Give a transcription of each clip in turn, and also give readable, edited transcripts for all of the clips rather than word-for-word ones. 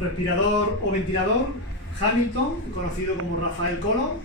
Respirador o ventilador Hamilton, conocido como Rafael Collor.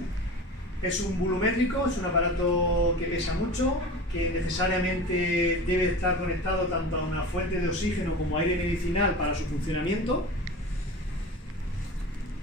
Es un volumétrico, es un aparato que pesa mucho, que necesariamente debe estar conectado tanto a una fuente de oxígeno como aire medicinal para su funcionamiento.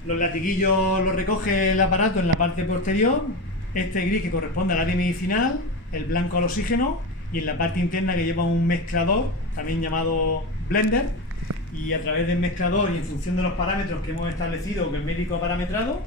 Los latiguillos los recoge el aparato en la parte posterior, este gris que corresponde al aire medicinal, el blanco al oxígeno, y en la parte interna que lleva un mezclador, también llamado blender, y a través del mezclador y en función de los parámetros que hemos establecido o que el médico ha parametrado,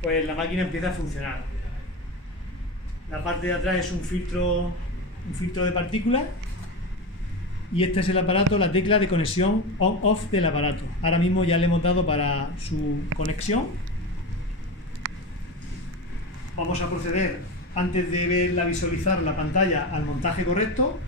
pues la máquina empieza a funcionar. La parte de atrás es un filtro de partículas, y este es el aparato, la tecla de conexión on-off del aparato. Ahora mismo ya le hemos dado para su conexión. Vamos a proceder, antes de verla visualizar la pantalla, al montaje correcto.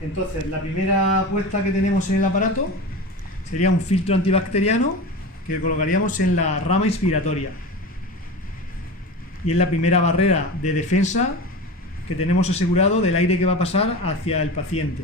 Entonces, la primera puesta que tenemos en el aparato sería un filtro antibacteriano que colocaríamos en la rama inspiratoria. Y es la primera barrera de defensa que tenemos asegurado del aire que va a pasar hacia el paciente.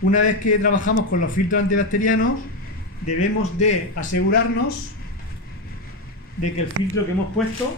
Una vez que trabajamos con los filtros antibacterianos, debemos de asegurarnos de que el filtro que hemos puesto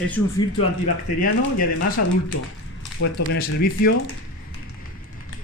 es un filtro antibacteriano y además adulto, puesto que en el servicio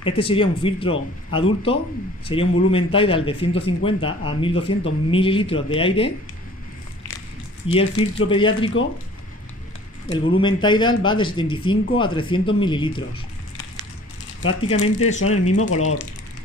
este sería un filtro adulto, sería un volumen tidal de 150 a 1200 mililitros de aire, y el filtro pediátrico, el volumen tidal va de 75 a 300 mililitros. Prácticamente son el mismo color,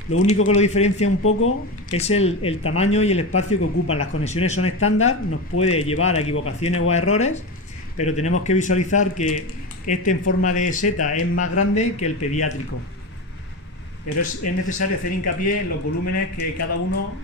lo único que lo diferencia un poco es el tamaño y el espacio que ocupan. Las conexiones son estándar, nos puede llevar a equivocaciones o a errores, pero tenemos que visualizar que este en forma de seta es más grande que el pediátrico. Pero es necesario hacer hincapié en los volúmenes que cada uno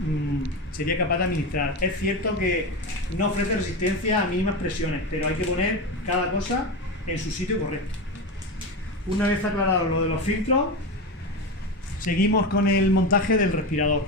sería capaz de administrar. Es cierto que no ofrece resistencia a mínimas presiones, pero hay que poner cada cosa en su sitio correcto. Una vez aclarado lo de los filtros, seguimos con el montaje del respirador.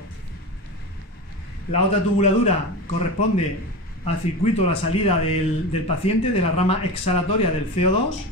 La otra tubuladura corresponde al circuito, la salida del paciente, de la rama exhalatoria del CO2,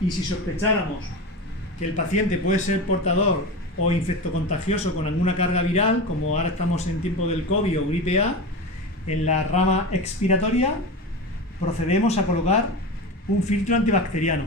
y si sospecháramos que el paciente puede ser portador o infectocontagioso con alguna carga viral, como ahora estamos en tiempo del COVID o gripe A, en la rama expiratoria procedemos a colocar un filtro antibacteriano.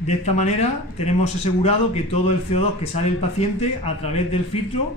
De esta manera tenemos asegurado que todo el CO2 que sale del paciente a través del filtro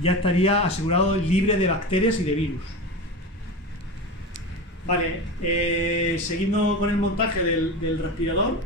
ya estaría asegurado libre de bacterias y de virus. Vale, seguimos con el montaje del respirador.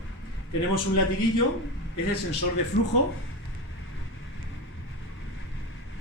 Tenemos un latiguillo, es el sensor de flujo,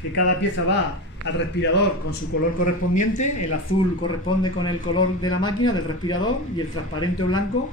que cada pieza va al respirador con su color correspondiente. El azul corresponde con el color de la máquina, del respirador, y el transparente o blanco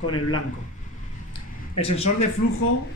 con el blanco. El sensor de flujo,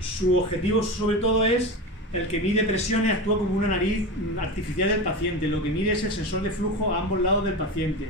su objetivo sobre todo es el que mide presiones, actúa como una nariz artificial del paciente. Lo que mide es el sensor de flujo a ambos lados del paciente.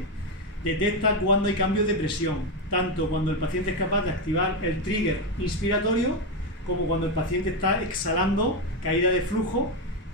Detecta cuando hay cambios de presión, tanto cuando el paciente es capaz de activar el trigger inspiratorio, como cuando el paciente está exhalando caída de flujo,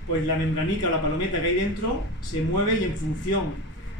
pues la membranica o la palometa que hay dentro se mueve, y en función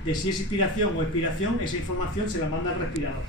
de si es inspiración o expiración, esa información se la manda al respirador.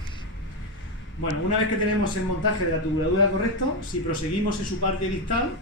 Bueno, una vez que tenemos el montaje de la tubuladura correcto, si proseguimos en su parte distal,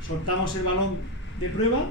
soltamos el balón de prueba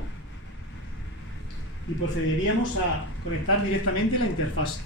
y procederíamos a conectar directamente la interfase.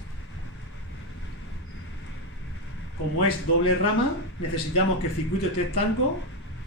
Como es doble rama, necesitamos que el circuito esté estanco.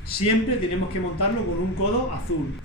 Siempre tenemos que montarlo con un codo azul.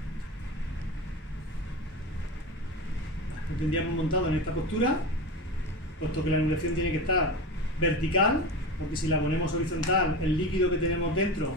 Lo tendríamos montado en esta postura, puesto que la angulación tiene que estar vertical, porque si la ponemos horizontal, el líquido que tenemos dentro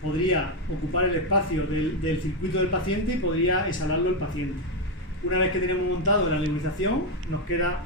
podría ocupar el espacio del circuito del paciente y podría exhalarlo el paciente. Una vez que tenemos montado la nebulización, nos queda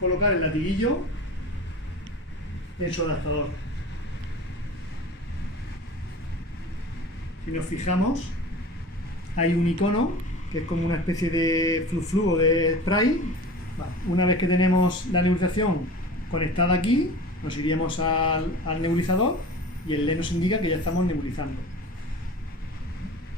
colocar el latiguillo en su adaptador. Si nos fijamos, hay un icono que es como una especie de flu o de spray. Vale. Una vez que tenemos la nebulización conectada aquí, nos iríamos al nebulizador y el LED nos indica que ya estamos nebulizando.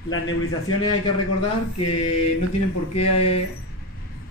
Las nebulizaciones, hay que recordar que no tienen por qué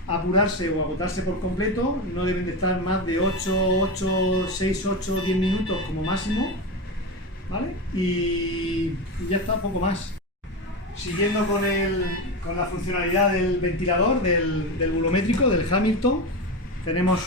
apurarse o agotarse por completo, no deben de estar más de 6, 8, 10 minutos como máximo, ¿vale? Y ya está, poco más. Siguiendo con la funcionalidad del ventilador, del volumétrico, del Hamilton, tenemos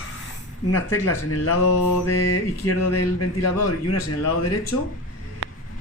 unas teclas en el lado izquierdo del ventilador y unas en el lado derecho.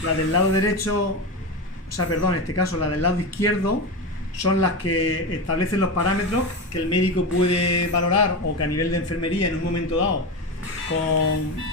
La del lado derecho, en este caso la del lado izquierdo, son las que establecen los parámetros que el médico puede valorar o que a nivel de enfermería en un momento dado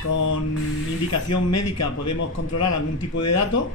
con indicación médica podemos controlar algún tipo de datos.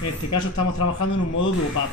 En este caso estamos trabajando en un modo duopap,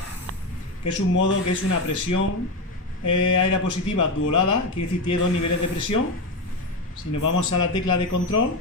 que es un modo que es una presión aérea positiva duolada, quiere decir que tiene dos niveles de presión. Si nos vamos a la tecla de control,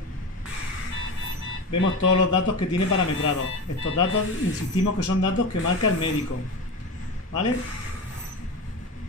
vemos todos los datos que tiene parametrados. Estos datos, insistimos que son datos que marca el médico, ¿vale?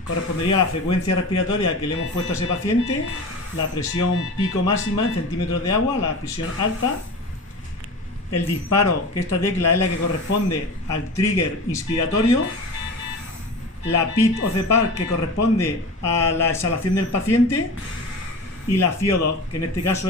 Correspondería a la frecuencia respiratoria que le hemos puesto a ese paciente, la presión pico máxima en centímetros de agua, la presión alta, el disparo, que esta tecla es la que corresponde al trigger inspiratorio, la PIT of the part, que corresponde a la exhalación del paciente, y la FiO2, que en este caso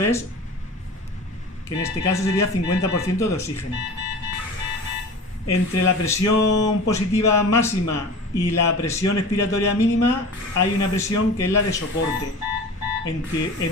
sería 50% de oxígeno. Entre la presión positiva máxima y la presión expiratoria mínima hay una presión que es la de soporte. En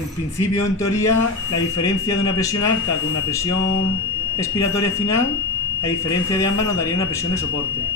principio, en teoría, la diferencia de una presión alta con una presión expiratoria final, la diferencia de ambas nos daría una presión de soporte.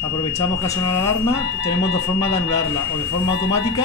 Aprovechamos que ha sonado la alarma, tenemos dos formas de anularla, o de forma automática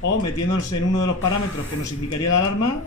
o metiéndonos en uno de los parámetros que nos indicaría la alarma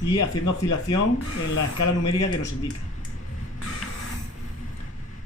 y haciendo oscilación en la escala numérica que nos indica.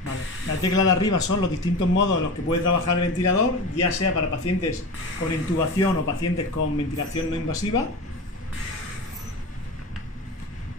Vale. La tecla de arriba son los distintos modos en los que puede trabajar el ventilador, ya sea para pacientes con intubación o pacientes con ventilación no invasiva.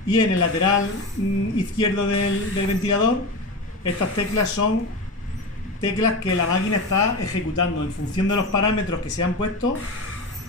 Y en el lateral izquierdo del ventilador, estas teclas son teclas que la máquina está ejecutando en función de los parámetros que se han puesto.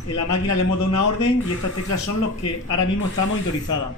En la máquina le hemos dado una orden y estas teclas son los que ahora mismo está monitorizada.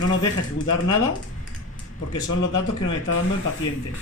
No nos deja ejecutar nada porque son los datos que nos está dando el paciente.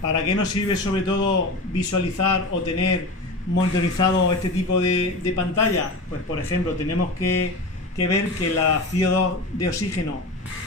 ¿Para qué nos sirve sobre todo visualizar o tener monitorizado este tipo de pantalla? Pues por ejemplo tenemos que ver que la FiO2 de oxígeno,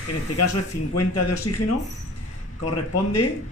en este caso es 50 de oxígeno, corresponde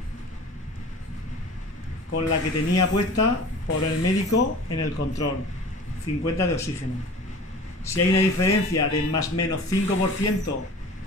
con la que tenía puesta por el médico en el control, 50 de oxígeno. Si hay una diferencia de más o menos 5%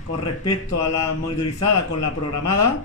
con respecto a la monitorizada con la programada,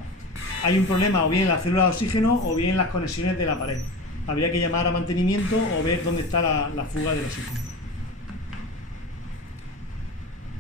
hay un problema o bien en la célula de oxígeno o bien en las conexiones de la pared. Habría que llamar a mantenimiento o ver dónde está la fuga del oxígeno.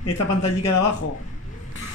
Esta pantallita de abajo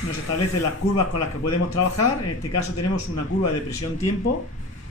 nos establece las curvas con las que podemos trabajar. En este caso tenemos una curva de presión-tiempo.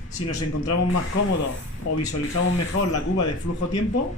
Si nos encontramos más cómodos o visualizamos mejor la curva de flujo-tiempo,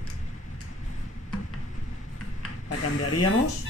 la cambiaríamos.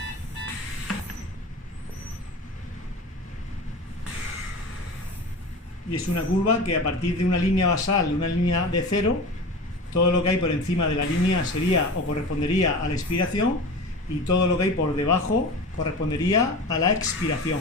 Y es una curva que a partir de una línea basal, una línea de cero, todo lo que hay por encima de la línea sería o correspondería a la inspiración y todo lo que hay por debajo correspondería a la expiración.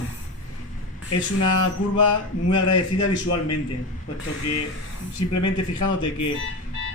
Es una curva muy agradecida visualmente, puesto que simplemente fijándote que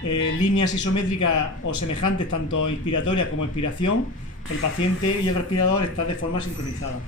líneas isométricas o semejantes, tanto inspiratorias como expiración, el paciente y el respirador están de forma sincronizada.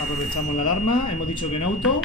Aprovechamos la alarma, hemos dicho que en auto,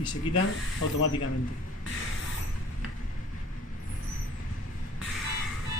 y se quitan automáticamente.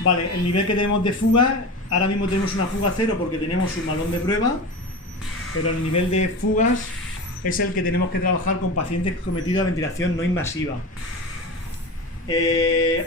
Vale, el nivel que tenemos de fuga, ahora mismo tenemos una fuga cero porque tenemos un balón de prueba, pero el nivel de fugas es el que tenemos que trabajar con pacientes sometidos a ventilación no invasiva.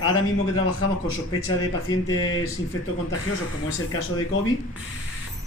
Ahora mismo que trabajamos con sospecha de pacientes infectocontagiosos, como es el caso de COVID,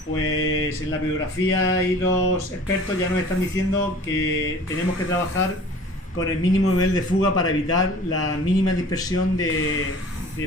pues en la bibliografía y los expertos ya nos están diciendo que tenemos que trabajar con el mínimo nivel de fuga para evitar la mínima dispersión de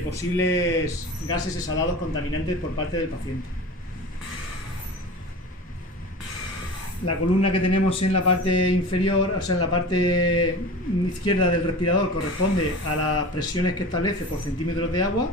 posibles gases exhalados contaminantes por parte del paciente. La columna que tenemos en la parte inferior, o sea en la parte izquierda del respirador, corresponde a las presiones que establece por centímetros de agua.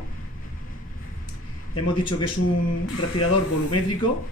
Hemos dicho que es un respirador volumétrico,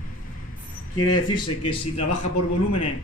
quiere decirse que si trabaja por volúmenes,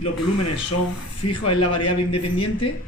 los volúmenes son fijos, es la variable independiente,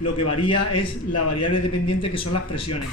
lo que varía es la variable dependiente que son las presiones.